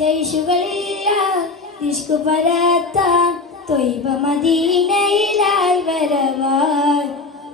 ജയ്ഷുകളില്ല ദിഷ്കു പരത്താൻ ത്വയ്ബ മദീനയിലായി വരവായി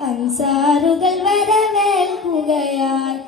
അൻസാറുകൾ വരവേൽക്കുകയായി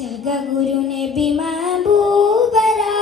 ജഗഗുരു നബി മഹബൂബരാ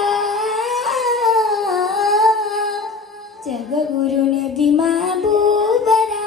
ജഗഗുരു നബി മഹബൂബരാ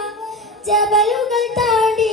ജബലുകൾ താണ്ടി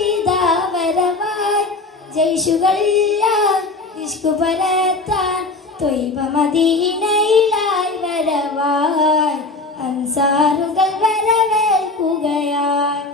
വരവായി ജയ്ഷുകളില്ല ദിഷ്കു പരത്താൻ ത്വയ്ബ മദീനയിലായി വരവായി അൻസാറുകൾ വരവേൽക്കുകയായി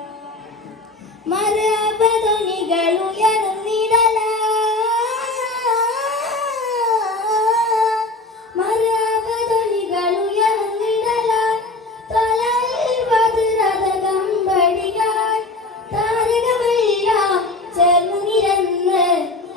മരബധ്വനികൾ ഉയർന്നിടലായി തലയിൽ ഭദ്രതകമ്പടിയായി താരകമെല്ലാം ചേർന്നു നിരന്ന്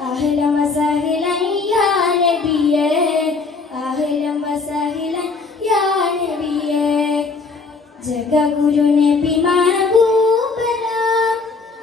അഹ്ലൻ വസഹ്ലൻ യാ നബിയേ അഹ്ലൻ വസഹ്ലൻ യാ നബിയേ ജഗഗുരു നബി മഹബൂബരാ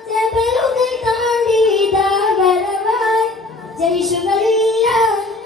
ജബലുകൾ താണ്ടി വരവായി ജയ്ഷുകളില്ല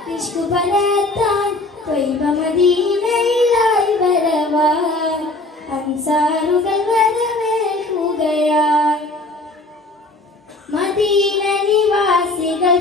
ദിഷ്കു പരത്താൻ ത്വയ്ബ മദീനയിലായി വരവായി അൻസാറുകൾ വരവേൽക്കുകയായി മദീന നിവാസികൾ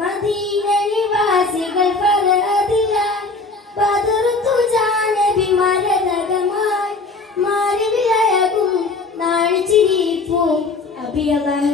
മദീന നിവാസികൾ ഫറദിലായി ബദറുത്തു ജാനബി മരതകമായി മാറി വിളയകും നാഴിച്ചിരിപ്പും അബിയല്ലാഹ്